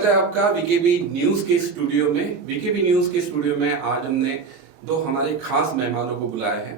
स्वागत है आपका वीकेबी न्यूज के स्टूडियो में। वीकेबी न्यूज के स्टूडियो में आज हमने दो हमारे खास मेहमानों को बुलाया है।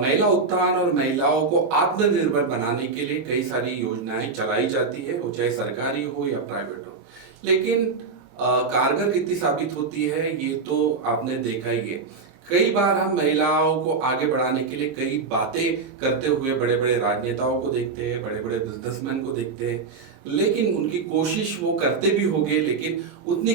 महिला उत्थान और महिलाओं को आत्मनिर्भर बनाने के लिए कई सारी योजनाएं चलाई जाती है, वो चाहे सरकारी हो या प्राइवेट हो, लेकिन कारगर कितनी साबित होती है ये तो आपने देखा ही है। कई बार हम महिलाओं को आगे बढ़ाने के लिए कई बातें करते हुए बड़े बड़े राजनेताओं को देखते हैं, बड़े बड़े बिजनेसमैन को देखते हैं, लेकिन उनकी कोशिश वो करते भी होंगे लेकिन उतनी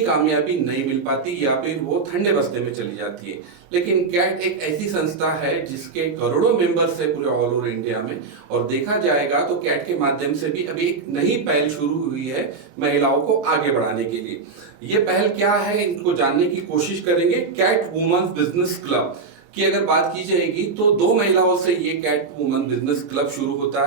कामयाबी नहीं मिल पाती या फिर वो ठंडे बस्ते में चली जाती है। लेकिन कैट एक ऐसी संस्था है जिसके करोड़ों मेंबर्स है पूरे ऑल ओवर इंडिया में, और देखा जाएगा तो कैट के माध्यम से भी अभी एक नई पहल शुरू हुई है महिलाओं को आगे बढ़ाने के लिए। ये पहल क्या है इनको जानने की कोशिश करेंगे। कैट वुमेन्स बिजनेस क्लब की अगर बात की जाएगी तो 2 महिलाओं से ये कैट वुमेन बिजनेस क्लब शुरू होता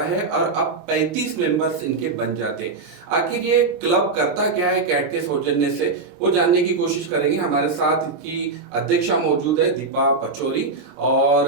है और अब 35 मेंबर्स इनके बन जाते हैं। आखिर ये क्लब करता क्या है कैट के सौजन्य से, वो जानने की कोशिश करेंगे। हमारे साथ इनकी अध्यक्षा मौजूद है दीपा पचौरी, और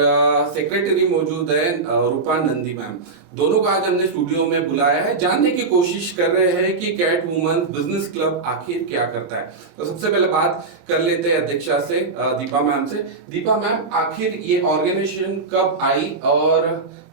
सेक्रेटरी मौजूद है रूपा नंदी मैम। दोनों को आज हमने स्टूडियो में बुलाया है, जानने की कोशिश कर रहे हैं कि कैट वुमेन बिजनेस क्लब आखिर क्या करता है। तो सबसे पहले बात कर लेते हैं अध्यक्षा से, दीपा मैम से। दीपा मैम, आखिर ये ऑर्गेनाइजेशन कब आई, और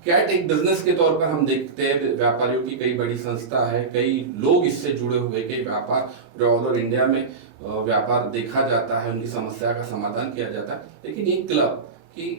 कैट एक बिजनेस के तौर पर हम देखते हैं व्यापारियों की कई बड़ी संस्था है, कई लोग इससे जुड़े हुए, कई व्यापार ऑल ओवर इंडिया में व्यापार देखा जाता है, उनकी समस्या का समाधान किया जाता है, लेकिन ये क्लब की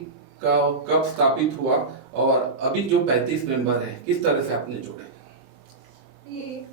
कब स्थापित हुआ और अभी जो 35 मेंबर है किस तरह से आपने जोड़े? ये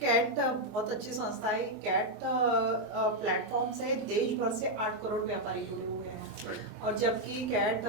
कैट बहुत अच्छी संस्था है। कैट प्लेटफॉर्म से देश भर से 8 करोड़ व्यापारी जुड़े हुए हैं। और जबकि कैट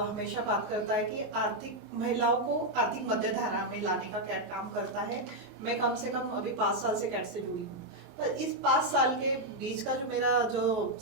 हमेशा बात करता है कि आर्थिक महिलाओं को आर्थिक मध्यधारा में लाने का कैट काम करता है। मैं कम से कम अभी 5 साल से कैट से जुड़ी हूँ, पर इस 5 साल के बीच का जो मेरा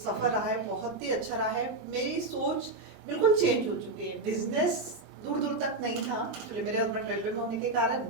सफर रहा है बहुत ही अच्छा रहा है। मेरी सोच बिल्कुल चेंज हो चुकी है। बिजनेस दूर दूर तक नहीं था, एक्चुअली मेरे हस्बैंड रेलवे में होने के कारण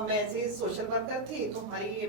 मैं ऐसे सोशल वर्कर थी। तो हमारी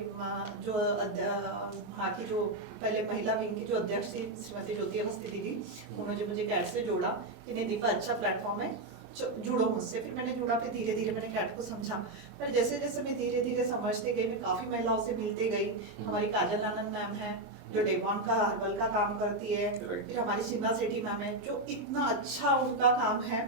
जो वहाँ की जो पहले महिला विंग की जो अध्यक्ष थी श्रीमती ज्योति अवस्थी दीदी, उन्होंने मुझे कैट से जोड़ा कि नहीं दीपा, अच्छा प्लेटफॉर्म है, जुड़ो मुझसे। फिर मैंने जुड़ा, फिर धीरे धीरे मैंने कैट को समझा। पर जैसे जैसे मैं धीरे धीरे समझती गई, मैं काफ़ी महिलाओं से मिलती गई। हमारी काजल आनंद मैम है जो डेवॉन का हर्बल का काम करती है, फिर हमारी सीमा सेठी मैम है जो इतना अच्छा उनका काम है,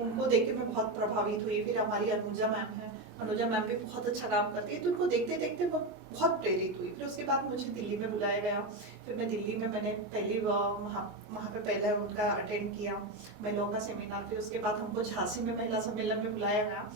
उनको देख के मैं बहुत प्रभावित हुई। फिर हमारी अनुजा मैम है, अनुजा मैम भी बहुत अच्छा काम करती है, तो उनको देखते देखते मैं बहुत प्रेरित हुई। फिर उसके बाद मुझे दिल्ली में बुलाया गया। फिर मैं दिल्ली में मैंने पहली वहाँ पे पहले उनका अटेंड किया महिलाओं का सेमिनार। फिर उसके बाद हमको झांसी में महिला सम्मेलन में बुलाया गया।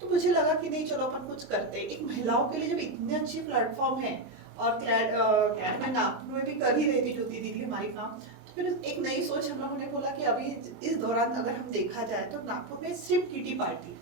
तो मुझे लगा कि नहीं चलो अपन कुछ करते। एक महिलाओं के लिए जब इतनी अच्छी प्लेटफॉर्म है, और कैट में नागपुर में भी कर ही रही थी ज्योति दीदी हमारी काम, तो फिर एक नई सोच हम लोगों ने बोला कि अभी इस दौरान अगर हम देखा जाए तो नागपुर में सिर्फ किटी पार्टी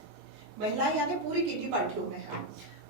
महिलाएं, यानी पूरी किटी पार्टियों में है।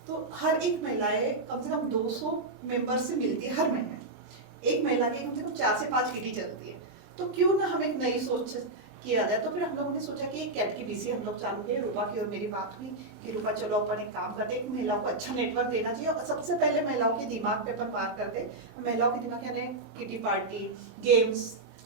तो हर एक महिलाएं कम से कम 200 मेंबर से मिलती है हर महीने। एक महिला की कम से कम 4 से 5 किटी चलती है। तो क्यों ना हम एक नई सोच किया जाए। तो फिर हम लोगों ने सोचा कि एक कैट की बीसी हम लोग चालू किए। रूपा की और मेरी बात हुई कि रूपा चलो अपन एक काम करते, एक महिलाओं को अच्छा नेटवर्क देना चाहिए, और सबसे पहले महिलाओं के दिमाग पे अपन बात करते। महिलाओं के दिमाग यानी किटी पार्टी, गेम्स,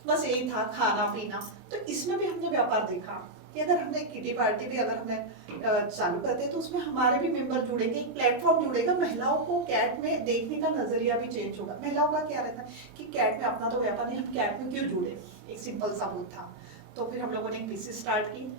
बस यही था, खाना पीना। तो इसमें भी हमने व्यापार देखा कि अगर हमने किटी पार्टी भी अगर हमें चालू करते हैं तो उसमें हमारे भी मेंबर जुड़ेंगे, एक प्लेटफॉर्म जुड़ेगा, महिलाओं को कैट में देखने का नजरिया भी चेंज होगा। महिलाओं का क्या रहता है कि कैट में अपना तो व्यापार नहीं, हम कैट में क्यों जुड़े, एक सिंपल सा वो था। तो फिर हम लोगों ने एक बीसी स्टार्ट की।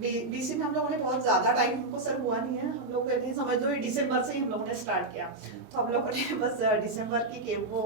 बीसी में हम लोगों ने बहुत ज्यादा टाइम हमको सर हुआ नहीं है, हम लोग नहीं समझ दो, दिसंबर से ही हम लोगों ने स्टार्ट किया। तो हम लोगों ने बस दिसंबर की वो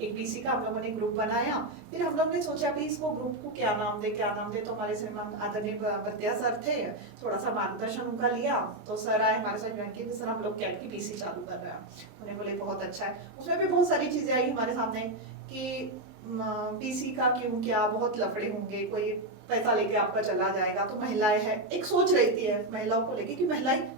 एक बीसी का हम लोगों ने ग्रुप बनाया। फिर हम लोग ने सोचा भी इसको ग्रुप को क्या नाम दे। तो हमारे श्रीमान आदरणीय बंदिया सर थे, थोड़ा सा मार्गदर्शन उनका लिया। तो सर आए हमारे साथ ज्वाइन किए, सर हम लोग कैट की बीसी चालू कर रहे हैं। उन्हें बोले बहुत अच्छा है। उसमें भी बहुत सारी चीजें आई हमारे सामने कि बीसी का क्यों, क्या बहुत लफड़े होंगे, कोई पैसा लेके आपका चला जाएगा। तो महिलाएं हैं, एक सोच रहती है महिलाओं को लेके कि महिलाएं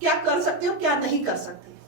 क्या कर सकती है और क्या नहीं कर सकती।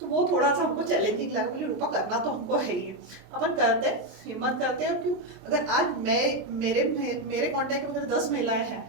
तो वो थोड़ा सा हमको चैलेंजिंग लगा। बोले रूपा करना तो हमको है ही, अपन करते, हिम्मत करते हैं। क्यों, अगर आज मेरे कांटेक्ट में अगर 10 महिलाएं हैं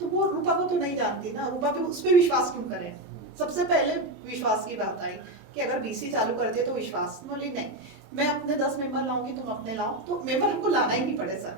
तो वो रूपा को तो नहीं जानती ना, रूपा पे उस पर विश्वास क्यों करें। सबसे पहले विश्वास की बात आई कि अगर बीसी चालू करते तो विश्वास बोली नहीं, मैं अपने 10 मेंबर लाऊंगी, तुम अपने लाओ, तो मेंबर हमको लाना ही नहीं पड़े सर।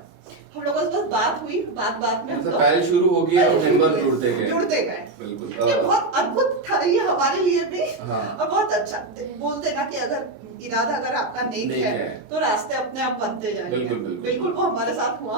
हम लोगों से बस बात हुई, बात में मतलब पहले शुरू हो गया और मेंबर जुड़ते गए। बिल्कुल ये बहुत अद्भुत था ये हमारे लिए भी। हाँ। और बहुत अच्छा बोलते ना कि अगर इरादा अगर आपका नेक है तो रास्ते अपने आप बनते जाएंगे। बिल्कुल वो हमारे साथ हुआ।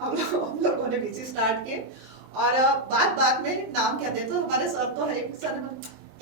हम लोगों ने बीसी स्टार्ट किए और बात में नाम क्या दे, तो हमारे सर तो है सर,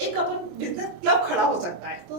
एक अपन बिजनेस क्लब खड़ा हो सकता है, तो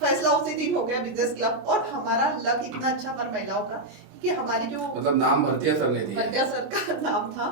फैसला उसी दिन हो गया बिजनेस क्लब। और हमारा लक इतना अच्छा हमारे महिलाओं का कि हमारी जो मतलब नाम भरतिया सर ने दिया, भरतिया सर का नाम था।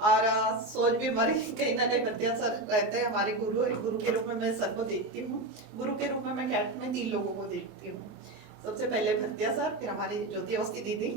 और सोच भी हमारी कहीं ना कहीं भरतिया सर रहते हैं हमारे गुरु के रूप में मैं सर को देखती हूँ। गुरु के रूप में मैं कैट में 3 लोगों को देखती हूँ। सबसे पहले भरतिया सर, फिर हमारी ज्योति अवस्थी दीदी,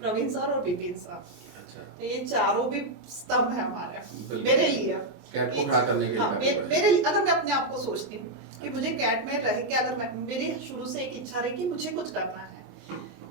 प्रवीण सर और विपिन सर। अच्छा। तो ये चारों भी स्तंभ है हमारे मेरे लिए। कैट को खड़ा करने के लिए। हाँ, मेरे लिए अगर मैं अपने आप को सोचती हूँ कि मुझे कैट में रह के, अगर मेरी शुरू से एक इच्छा रही कि मुझे कुछ करना है,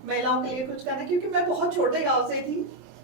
महिलाओं के लिए कुछ करना है, क्योंकि मैं बहुत छोटे गांव से थी,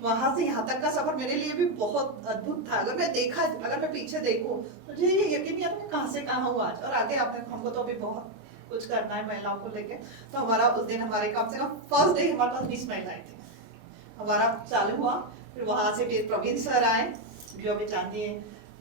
वहां से यहाँ तक का सफर मेरे लिए भी बहुत अद्भुत था। अगर मैं पीछे देखूं तो मुझे ये यकीन नहीं आता मैं कहाँ से कहाँ हूँ आज, और आगे हमको तो अभी बहुत कुछ करना है महिलाओं को लेके। तो हमारा उस दिन हमारे कम से कम फर्स्ट डे हमारे पास 20 महिलाएं थी, हमारा चालू हुआ। फिर वहां से फिर प्रवीण सर आए जो अभी चांदनी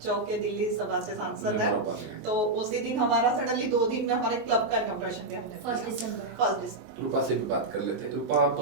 चौक के दिल्ली सभा से सांसद है। तो उसी दिन हमारा सडनली 2 दिन में हमारे क्लब का इनॉग्रेशन भी हमने 1 दिसंबर। रूपा से भी बात कर लेते हैं। रूपा, आप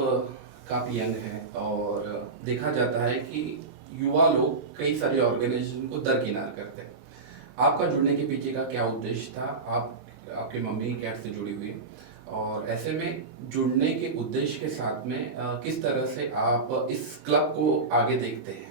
काफी यंग हैं और देखा जाता है कि युवा लोग कई सारे ऑर्गेनाइजेशन को दरकिनार करते हैं। आपका जुड़ने के पीछे का क्या उद्देश्य था? आपकी मम्मी कैट से जुड़ी हुई है, और ऐसे में जुड़ने के उद्देश्य के साथ में किस तरह से आप इस क्लब को आगे देखते हैं?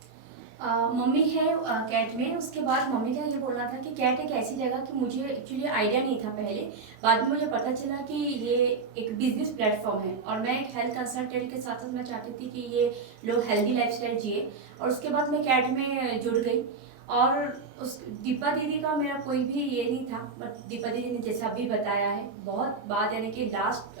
मम्मी है कैट में। उसके बाद मम्मी का ये बोलना था कि कैट एक ऐसी जगह कि मुझे एक्चुअली आइडिया नहीं था पहले, बाद में मुझे पता चला कि ये एक बिजनेस प्लेटफॉर्म है, और मैं एक हेल्थ कंसल्टेंट के साथ साथ मैं चाहती थी कि ये लोग हेल्दी लाइफस्टाइल जिए। और उसके बाद मैं कैट में जुड़ गई। और उस दीपा दीदी का मेरा कोई भी ये नहीं था, बट दीपा दीदी ने जैसा अभी बताया है, बहुत बाद यानी कि लास्ट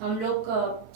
हम लोग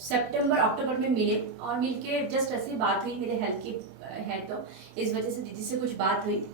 सितंबर अक्टूबर में मिले, और मिलके जस्ट ऐसी बात हुई, मेरे हेल्थ की है तो इस वजह से दीदी से कुछ बात हुई।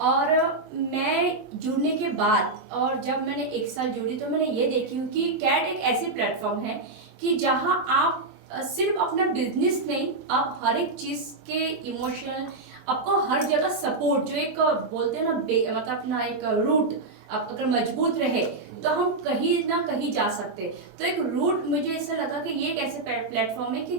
और मैं जुड़ने के बाद, और जब मैंने 1 साल जुड़ी, तो मैंने ये देखी हूँ कि कैट एक ऐसी प्लेटफॉर्म है कि जहाँ आप सिर्फ अपना बिजनेस नहीं, आप हर एक चीज़ के इमोशनल, आपको हर जगह सपोर्ट, जो एक बोलते हैं ना मतलब अपना एक रूट आप अगर मजबूत रहे तो हम कहीं ना कहीं जा सकते। तो एक रूट मुझे ऐसा लगा कि ये एक ऐसे प्लेटफॉर्म है कि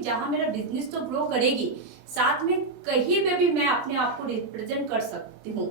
जहाँ मेरा बिजनेस तो ग्रो करेगी, साथ में कहीं पे भी मैं अपने आप को रिप्रेजेंट कर सकती हूँ।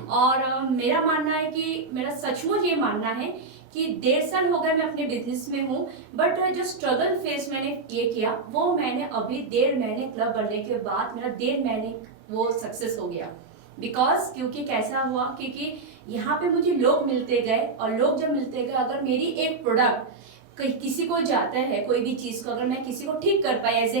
और मेरा मानना है कि मेरा सचमुच ये मानना है कि 1.5 साल हो गए मैं अपने बिजनेस में हूँ, बट जो स्ट्रगल फेस मैंने ये किया वो मैंने अभी 1.5 महीने क्लब बनने के बाद मेरा 1.5 महीने वो सक्सेस हो गया। बिकॉज क्योंकि कैसा हुआ, क्योंकि यहाँ पे मुझे लोग मिलते गए, और लोग जब मिलते गए, अगर मेरी एक प्रोडक्ट किसी को जाता है, कोई भी चीज़ को अगर मैं किसी को ठीक कर पाई एज ए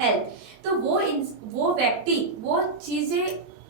हेल्थ, तो वो व्यक्ति वो चीज़ें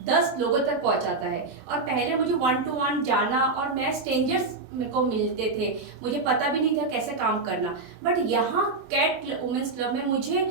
10 लोगों तक पहुंचाता है। और पहले मुझे 1 to 1 जाना, और मैं स्ट्रेंजर्स मेरे को मिलते थे, मुझे पता भी नहीं था कैसे काम करना, बट यहाँ कैट वुमेन्स क्लब में मुझे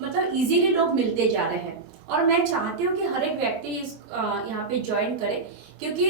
मतलब इजीली लोग मिलते जा रहे हैं। और मैं चाहती हूँ कि हर एक व्यक्ति इस यहाँ पे ज्वाइन करे, क्योंकि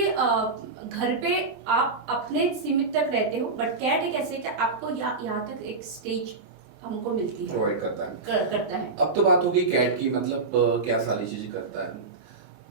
घर पे आप अपने सीमित तक रहते हो, बट कैट एक ऐसे कि आपको यहाँ तक एक स्टेज हमको मिलती है, प्रोवाइड करता है। अब तो बात होगी कैट की, मतलब क्या सारी चीजें करता है,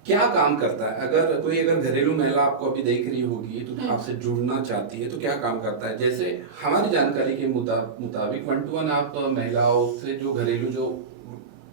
क्या काम करता है? अगर घरेलू महिला आपको अभी देख रही होगी तो आपसे जुड़ना चाहती है, तो क्या काम करता है? जैसे हमारी जानकारी के मुताबिक 1 to 1 आप महिलाओं से जो घरेलू जो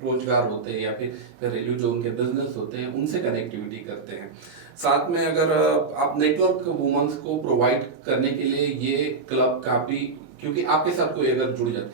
रोजगार होते हैं या फिर घरेलू जो उनके बिजनेस होते हैं उनसे कनेक्टिविटी करते हैं। साथ में अगर आप नेटवर्क वुमेन्स को प्रोवाइड करने के लिए ये क्लब काफी, क्योंकि आपके साथ कोई अगर जुड़ जाए,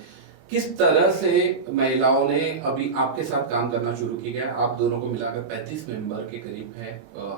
किस तरह से महिलाओं ने अभी आपके साथ काम करना शुरू किया? आप दोनों को मिलाकर 35 मेंबर के करीब है,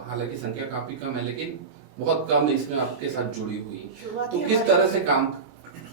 हालांकि संख्या काफी कम है, लेकिन बहुत कम इसमें आपके साथ जुड़ी हुई, तो किस तरह से काम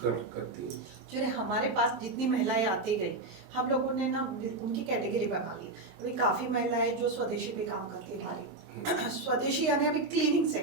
करती है? जो हमारे पास जितनी महिलाएं आती गई, हम लोगों ने ना उनकी कैटेगरी बना ली। अभी काफी महिलाएं जो स्वदेशी पे काम करती है हमारी, स्वदेशी यानी अभी क्लीनिंग से,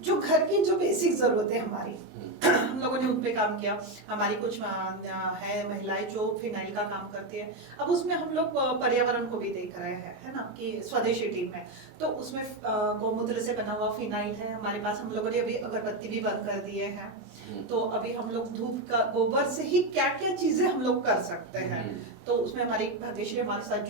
जो घर की जो बेसिक जरूरतें हमारी हम लोगों ने उन पे काम किया। हमारी कुछ है महिलाएं जो फिनाइल का काम करती है। अब उसमें हम लोग पर्यावरण को भी देख रहे हैं, है ना, कि स्वदेशी टीम में तो उसमें गौमूत्र से बना हुआ फिनाइल है हमारे पास। हम लोगों ने अभी अगरबत्ती भी बंद कर दिए हैं। तो अभी हम लोग धूप का गोबर से ही क्या क्या चीजें हम लोग कर सकते हैं। तो उसमें हमारी भाग्यश्री हमारे साथ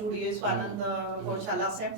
जुड़ी है स्वानंद गौशाला से,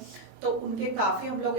तो उनके काफी हम लोग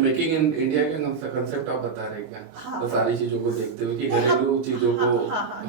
मेकिंग इन इंडिया के कंसेप्ट आप बता रहे क्या? हाँ, तो सारी चीजों को देखते हुए कि घरेलू चीजों को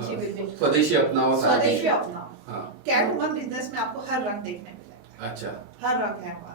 जी बिल्कुल स्वदेशी अपनाओ, स्वदेशी अपनाओ। हाँ। कैट वुमन बिजनेस में आपको हर रंग देखने मिलेगा। अच्छा, हर रंग है हमारा।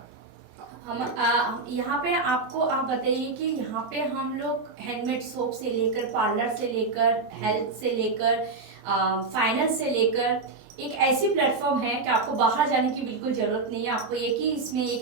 हम यहाँ पे आपको आप बताइए कि यहाँ पे हम लोग हैंडमेड सोप से लेकर, पार्लर से लेकर, हेल्थ से लेकर, फाइनेंस से लेकर एक ऐसी प्लेटफॉर्म है कि आपको बाहर जाने की बिल्कुल जरूरत नहीं है। आपको एक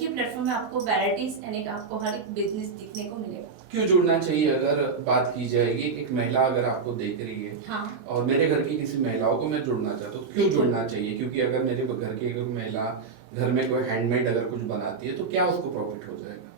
ही प्लेटफॉर्म में आपको वैरायटीज यानी कि आपको हर एक बिजनेस दिखने को मिलेगा। क्यों जुड़ना चाहिए अगर बात की जाएगी? एक महिला अगर आपको देख रही है, हाँ, और मेरे घर की किसी महिलाओं को मैं जुड़ना चाहता हूँ, क्यों जुड़ना चाहिए? क्योंकि अगर मेरे घर की कोई महिला घर में कोई हैंडमेड अगर कुछ बनाती है तो क्या उसको प्रॉफिट हो जाएगा?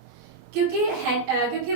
क्योंकि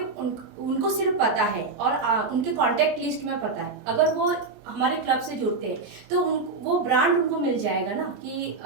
उनको सिर्फ पता है और उनके कांटेक्ट लिस्ट में पता है। अगर वो हमारे क्लब से जुड़ते हैं तो वो ब्रांड उनको मिल जाएगा ना कि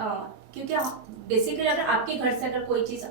क्योंकि बेसिकली अगर आपके घर से अगर कोई चीज़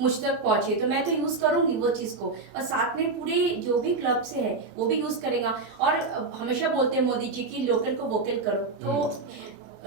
मुझ तक पहुंचे तो मैं तो यूज़ करूंगी वो चीज़ को, और साथ में पूरे जो भी क्लब से है वो भी यूज़ करेगा। और हमेशा बोलते हैं मोदी जी की लोकल को वोकल करो, तो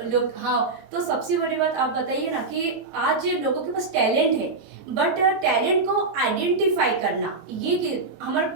लोग हाँ, तो सबसे बड़ी बात आप बताइए ना कि आज लोगों के पास टैलेंट है, बट टैलेंट को आइडेंटिफाई करना, ये कि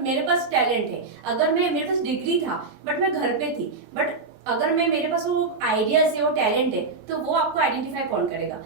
मेरे पास टैलेंट है। अगर मेरे पास डिग्री था बट मैं घर पे थी, बट अगर मेरे पास वो आइडियाज है, वो टैलेंट है, तो वो आपको आइडेंटिफाई कौन करेगा?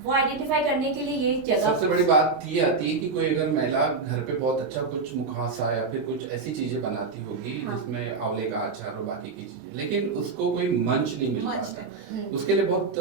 वो आइडेंटिफाई करने के लिए ये जगह सबसे बड़ी बात ये आती है कि कोई अगर महिला घर पे बहुत अच्छा कुछ मुखासा या फिर कुछ ऐसी चीजें बनाती होगी, हाँ। जिसमें आंवले का अचार और बाकी की चीजें, लेकिन उसको कोई मंच नहीं मिल मंच पाता। उसके लिए बहुत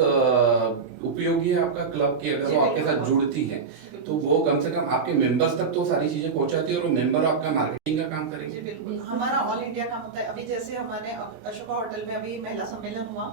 उपयोगी है आपका क्लब की अगर जी, वो आपके बिल्कुल। साथ जुड़ती है तो वो कम से कम आपके मेंबर्स तक तो सारी चीजें पहुंचाती है और वो मेंबर आपका मार्केटिंग का काम जी करेंगे। बिल्कुल, हमारा ऑल इंडिया काम होता है। अभी जैसे हमारे अशोका होटल में अभी महिला सम्मेलन हुआ,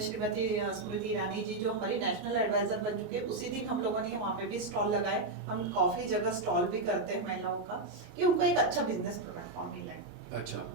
श्रीमती स्मृति ईरानी जी जो हमारी नेशनल एडवाइजर बन चुके हैं, उसी दिन हम लोगों ने वहाँ पे भी स्टॉल लगाए। हम काफी जगह स्टॉल भी करते हैं महिलाओं का, कि उनको एक अच्छा बिजनेस प्लेटफॉर्म मिले। अच्छा,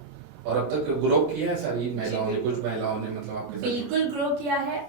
और अब तक ग्रो किया है सारी महिलाओं ने, कुछ महिलाओं ने मतलब आपके साथ? बिल्कुल ग्रो किया है।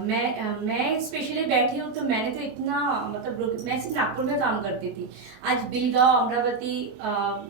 मैं स्पेशली बैठी हूँ तो मैंने तो इतना मतलब मैं सिर्फ नागपुर में काम करती थी, आज बिलगांव, अमरावती,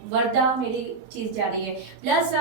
वर्धा मेरी चीज़ जा रही है। प्लस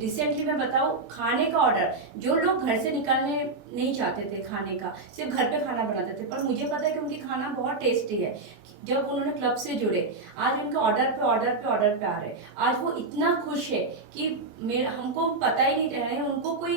रिसेंटली मैं बताऊँ, खाने का ऑर्डर जो लोग घर से निकालने नहीं चाहते थे खाने का, सिर्फ घर पे खाना बनाते थे, पर मुझे पता है कि उनकी खाना बहुत टेस्टी है। जब उन्होंने क्लब से जुड़े, आज उनके ऑर्डर पे ऑर्डर पे ऑर्डर पे आ रहे, आज वो इतना खुश है कि हमको पता ही नहीं रहे, उनको कोई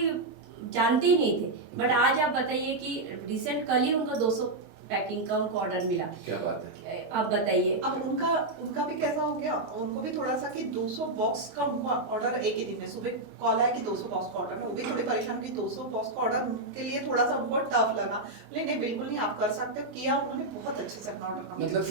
जानते ही नहीं थे, बट आज आप बताइए कि रिसेंट कल ही उनको 200 पैकिंग का उनको ऑर्डर मिला। क्या बात है, आप बताइए। अब उनका भी कैसा हो गया, उनको भी थोड़ा सा कि 200 बॉक्स का हुआ ऑर्डर एक ही दिन में। सुबह कॉल आया कि 200 बॉक्स का ऑर्डर है, वो भी थोड़ी परेशान की 200 बॉक्स का ऑर्डर उनके लिए थोड़ा सा उनको टफ लगा। लेकिन नहीं, बिल्कुल नहीं, आप कर सकते हो, किया उन्होंने, बहुत अच्छे से अपना ऑर्डर मतलब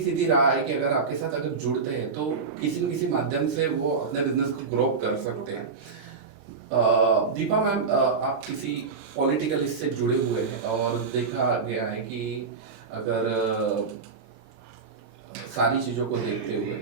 सीधी रहा है कि अगर आपके साथ अगर जुड़ते हैं तो किसी न किसी माध्यम से वो अपने बिजनेस को ग्रो कर सकते हैं। दीपा मैम, आप किसी पॉलिटिकल इससे जुड़े हुए हैं और देखा गया है कि अगर सारी चीज़ों को देखते हुए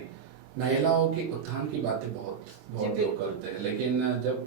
महिलाओं के उत्थान की बातें बहुत लोग करते हैं, लेकिन जब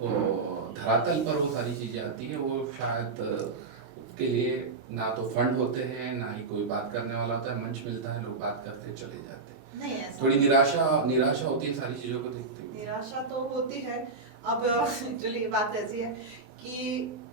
धरातल पर वो सारी चीज़ें आती हैं वो शायद उसके लिए ना तो फंड होते हैं, ना ही कोई बात करने वाला होता है, मंच मिलता है, लोग बात करते चले जाते हैं। नहीं, ऐसा थोड़ी निराशा होती है सारी चीज़ों को देखते हुए। निराशा तो होती है। अब एक्चुअली बात ऐसी है कि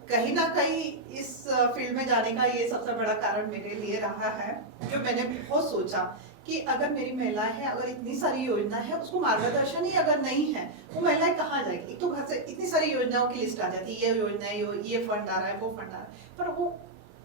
कहीं ना कहीं इस फील्ड में जाने का ये सबसे बड़ा कारण मेरे लिए रहा है, जो मैंने बहुत सोचा कि अगर मेरी महिलाएं हैं, अगर इतनी सारी योजना है, उसको मार्गदर्शन ही अगर नहीं है, वो महिलाएं कहाँ जाएगी? एक तो घर से इतनी सारी योजनाओं की लिस्ट आ जाती है, ये योजना है, ये फंड आ रहा है, वो फंड आ रहा है, पर वो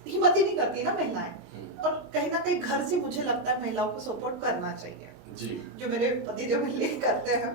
हिम्मत ही नहीं करती ना महिलाएं। और कहीं ना कहीं घर से मुझे लगता है महिलाओं को सपोर्ट करना चाहिए जी, जो मेरे पति जो मेरे लिए करते हैं।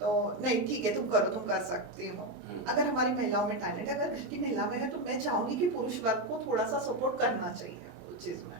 तो नहीं, ठीक है, तुम करो, तुम कर सकती हो। अगर हमारी महिलाओं में टैलेंट है, अगर घर की महिला में है, तो मैं चाहूंगी कि पुरुष वर्ग को थोड़ा सा सपोर्ट करना चाहिए उस चीज में।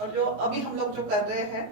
और जो अभी हम लोग जो कर रहे हैं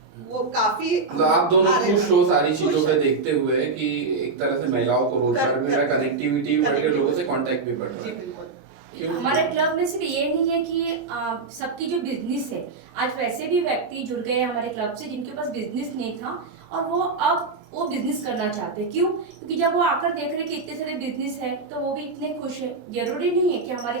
वो काफी तो आप दोनों खुश हो सारी चीजों खुश पे हैं। देखते हुए कि एक तरह से महिलाओं को रोजगार मिल रहा है, कनेक्टिविटी बढ़ रही है, लोगों से कांटेक्ट भी बढ़ रहा जी है। बिल्कुल। क्यों? हमारे क्लब में सिर्फ ये नहीं है कि सबकी जो बिजनेस है, आज वैसे भी व्यक्ति जुड़ गए हमारे क्लब से जिनके पास बिजनेस नहीं था और वो बिजनेस करना चाहते हैं। क्यों? क्योंकि जब वो आकर देख रहे कि इतने सारे बिजनेस है तो वो भी इतने खुश है। जरूरी नहीं है कि हमारे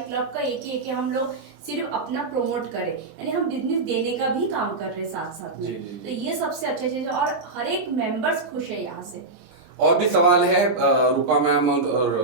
क्लब का एक ही है कि हम लोग सिर्फ अपना प्रमोट करें, यानी हम बिजनेस देने का भी काम कर रहे हैं साथ साथ में। जी, जी, जी। तो ये सबसे अच्छा चीज है और हर एक मेंबर्स खुश है यहाँ से। और भी सवाल है रूपा मैम और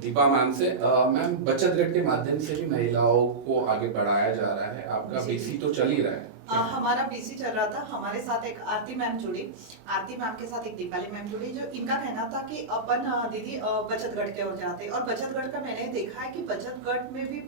दीपा मैम से। मैम, बचत गट के माध्यम से भी महिलाओं को आगे बढ़ाया जा रहा है, आपका जी। बीसी तो चल ही रहा है। हमारा बीसी चल रहा था, हमारे साथ एक आरती मैम जुड़ी, आरती मैम के साथ एक दीपाली मैम जुड़ी, जो इनका कहना था कि अपन दीदी बचत गट की ओर जाते। और बचत गट का मैंने देखा है कि बचत गट में भी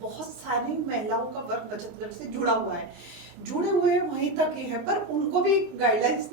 बहुत सारी महिलाओं का वर्ग बचत गट से जुड़ा हुआ है, जुड़े हुए वहीं तक ही है, पर उनको भी गाइडलाइंस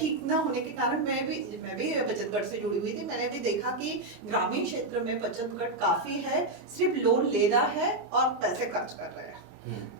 ठीक ना होने के कारण मैं भी बचत गट से जुड़ी हुई थी। मैंने भी देखा कि ग्रामीण क्षेत्र में बचत गट काफी है, सिर्फ लोन ले रहा है और पैसे खर्च कर रहे हैं।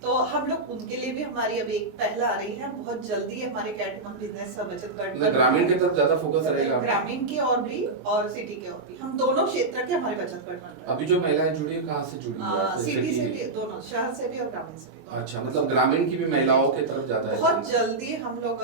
तो हम लोग उनके लिए भी हमारी अभी एक पहल आ रही है, बहुत जल्दी हमारे कैटमन बिजनेस बचत गट ग्रामीण की तरफ ज्यादा फोकस रहेगा, ग्रामीण की और भी और सिटी के और भी, हम दोनों क्षेत्र के हमारे बचत गट बन रहे हैं। अभी जो महिलाएं जुड़ी है कहाँ से जुड़ी है? सिटी से भी, दोनों शहर से भी और ग्रामीण से भी। अच्छा, मतलब ग्रामीण की भी महिलाओं की तरफ ज्यादा है। बहुत जल्दी हम लोग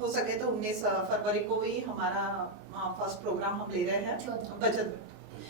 हो सके तो 19 फरवरी को ही हमारा फर्स्ट प्रोग्राम हम ले रहे हैं बचत।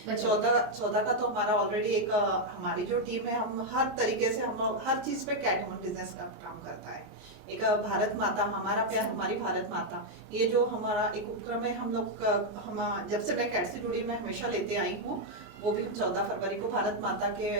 14 का तो हमारा ऑलरेडी एक हमारी जो टीम है, हम हर तरीके से हम हर चीज पे कैटमन बिजनेस का काम करता है। एक भारत माता, हमारा प्यार हमारी भारत माता, ये जो हमारा एक उपक्रम है, हम लोग हम जब से मैं कैट से जुड़ी मैं हमाशा लेते आई हूँ। वो भी हम 14 फरवरी को भारत माता के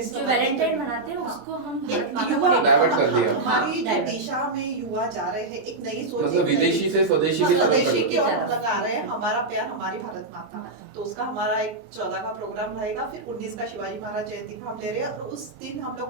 जो वैलेंटाइन मनाते हैं उसको हम भारत माता युवा को डाइवर्ट कर दिया। हमारी जो दिशा में युवा जा रहे हैं, एक नई सोच, मतलब विदेशी से स्वदेशी की तरफ स्वदेशी की ओर तरफ। लगा रहे हैं। हमारा प्यार हमारी भारत माता, तो उसका हमारा एक 14 का प्रोग्राम रहेगा। फिर 19 का शिवाजी महाराज जयंती का हम ले रहे हैं, और उस दिन हम लोग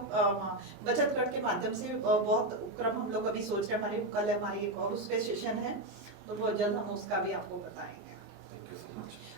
बचत गट के माध्यम से बहुत उपक्रम हम लोग अभी सोच रहे हैं। हमारी कल हमारी एक और उस पे सेशन है, तो बहुत जल्द हम उसका भी आपको बताएंगे।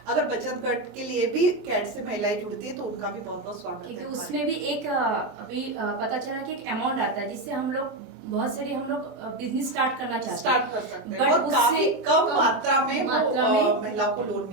अगर बचत गट के लिए भी कैट से महिलाएं जुड़ती है तो उनका भी बहुत बहुत स्वागत है। क्योंकि उसमें भी एक अभी पता चला कि एक अमाउंट आता है जिससे हम लोग बहुत सारे हम लोग बिजनेस स्टार्ट करना चाहते हैं, स्टार्ट कर सकते हैं, बट और काफी उससे कम मात्रा में महिलाओं को लोन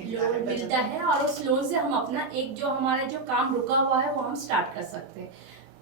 मिलता है और उस लोन से हम अपना एक जो हमारा जो काम रुका हुआ है वो हम स्टार्ट कर सकते हैं।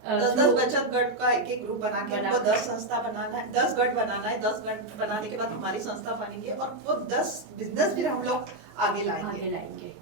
10 बचत गट का एक ग्रुप बना के हमको 10 संस्था बनाना है, 10 गट बनाना है। 10 गट बनाने के बाद हमारी संस्था बनेगी और वो 10 बिजनेस फिर हम लोग आगे लाएंगे।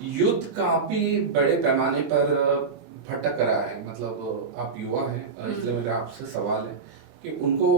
युद्ध काफी बड़े पैमाने पर भटक रहा है, मतलब आप युवा हैं, इसलिए मेरा आपसे सवाल है कि उनको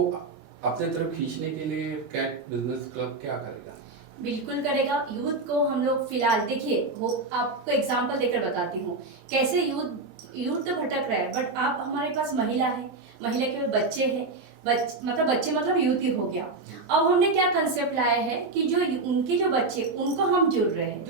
अपने तरफ खींचने के लिए कैट बिजनेस क्लब क्या करेगा? बिल्कुल करेगा। यूथ को हम लोग फिलहाल देखिए, वो आपको एग्जांपल देकर बताती हूँ कैसे यूथ तो भटक रहा है, बट आप हमारे पास महिला है, महिला के बच्चे हैं, बच्चे मतलब यूथ ही हो गया। अब हमने क्या कंसेप्ट लाया है कि जो उनके जो बच्चे, उनको हम जुड़ रहे हैं,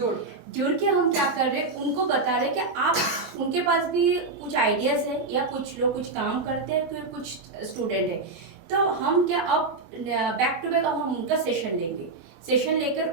जुड़ के हम क्या कर रहे हैं, उनको बता रहे हैं कि आप उनके पास भी कुछ आइडियाज है, या कुछ लोग कुछ काम करते हैं, फिर कुछ स्टूडेंट है, तो हम क्या अब बैक टू बैक हम उनका सेशन लेंगे, सेशन लेकर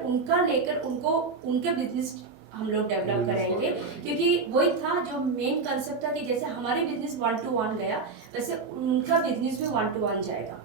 उनको उनके बिजनेस हम लोग डेवलप कराएंगे। क्योंकि वही था जो मेन कंसेप्ट था कि जैसे हमारे बिजनेस 1 to 1 गया, वैसे उनका बिजनेस भी 1 to 1 जाएगा।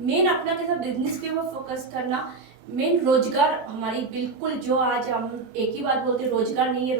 मेन अपना कैसा बिजनेस पे वो फोकस करना, मेन रोजगार हमारी बिल्कुल, जो आज हम एक ही बात बोलते हैं रोजगार नहीं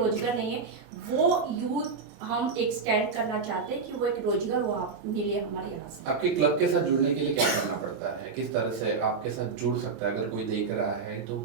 है, वो यूथ हम एक स्टैंड करना चाहते हैं कि वो एक रोजगार वो मिले हमारे यहाँ से। आपके क्लब के साथ जुड़ने के लिए क्या करना पड़ता है? किस तरह से आपके साथ जुड़ सकता है? अगर कोई देख रहा है तो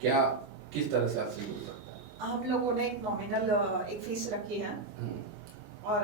क्या, किस तरह से आपसे जुड़ सकता है? हम लोगों ने एक नॉमिनल एक फीस रखी है, और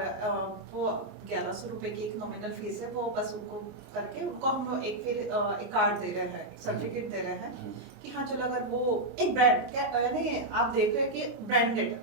वो 1100 रुपए की एक नॉमिनल फीस है। वो बस उनको करके उनको हम एक कार्ड दे रहे हैं, सर्टिफिकेट दे रहे हैं कि हाँ चलो, अगर वो एक ब्रांड यानी आप देख रहे हैं कि ब्रांडेड,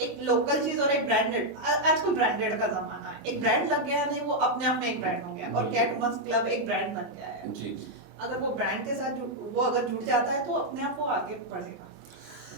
एक लोकल चीज और एक ब्रांडेड, आजकल ब्रांडेड का जमाना है, एक ब्रांड लग गया नहीं, वो अपने आप में एक ब्रांड हो गया, और कैट वुमेन्स क्लब एक ब्रांड बन गया है जी। अगर वो ब्रांड के साथ वो अगर जुड़ जाता है तो अपने आप वो आगे बढ़ेगा।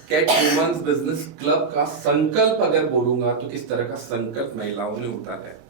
कैट वुमेन्स बिजनेस क्लब का संकल्प अगर बोलूंगा तो किस तरह का संकल्प महिलाओं ने उठाया है?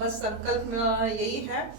बस संकल्प यही है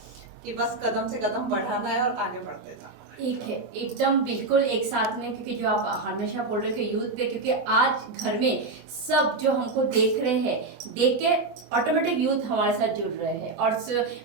कि बस कदम से कदम बढ़ाना है और आगे बढ़ते जाना। एक है एकदम बिल्कुल एक साथ में, क्योंकि जो आप हमेशा बोल रहे हो कि यूथ पे, क्योंकि आज घर में सब जो हमको देख रहे हैं, देख के ऑटोमेटिक यूथ हमारे साथ जुड़ रहे हैं, और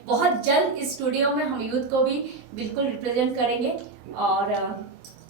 बहुत जल्द इस स्टूडियो में हम यूथ को भी बिल्कुल रिप्रेजेंट करेंगे, और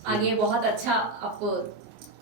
आगे बहुत अच्छा आपको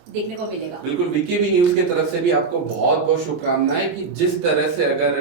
देखने को मिलेगा। बिल्कुल, वीकेबी न्यूज की तरफ से भी आपको बहुत बहुत शुभकामनाएं कि जिस तरह से अगर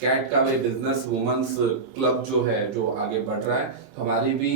कैट का वे बिजनेस वुमेन्स क्लब जो है जो आगे बढ़ रहा है, तो हमारी भी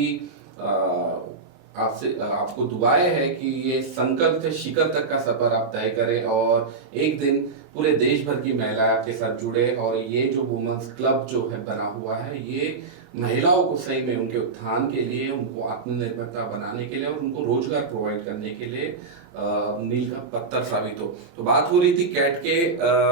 आपसे आपको दुआएं है कि ये संकल्प से शिखर तक का सफर आप तय करें और एक दिन पूरे देश भर की महिलाएं आपके साथ जुड़े और ये जो वुमेन्स क्लब जो है बना हुआ है, ये महिलाओं को सही में उनके उत्थान के लिए, उनको आत्मनिर्भरता बनाने के लिए और उनको रोजगार प्रोवाइड करने के लिए मील का पत्थर साबित हो। तो बात हो रही थी कैट के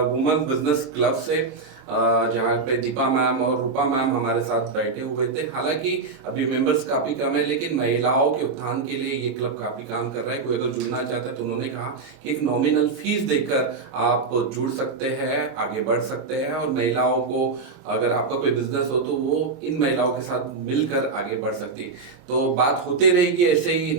वुमेन्स बिजनेस क्लब से, जहाँ पे दीपा मैम और रूपा मैम हमारे साथ बैठे हुए थे। हालांकि अभी मेंबर्स काफ़ी कम है, लेकिन महिलाओं के उत्थान के लिए ये क्लब काफ़ी काम कर रहा है। कोई अगर जुड़ना चाहता है तो उन्होंने कहा कि एक नॉमिनल फीस देकर आप जुड़ सकते हैं, आगे बढ़ सकते हैं और महिलाओं को अगर आपका कोई बिजनेस हो तो वो इन महिलाओं के साथ मिलकर आगे बढ़ सकती है। तो बात होते रहेगी ऐसे ही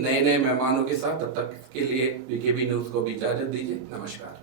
नए नए मेहमानों के साथ। तब तक के लिए वीकेबी न्यूज़ को भी इजाज़त दीजिए। नमस्कार।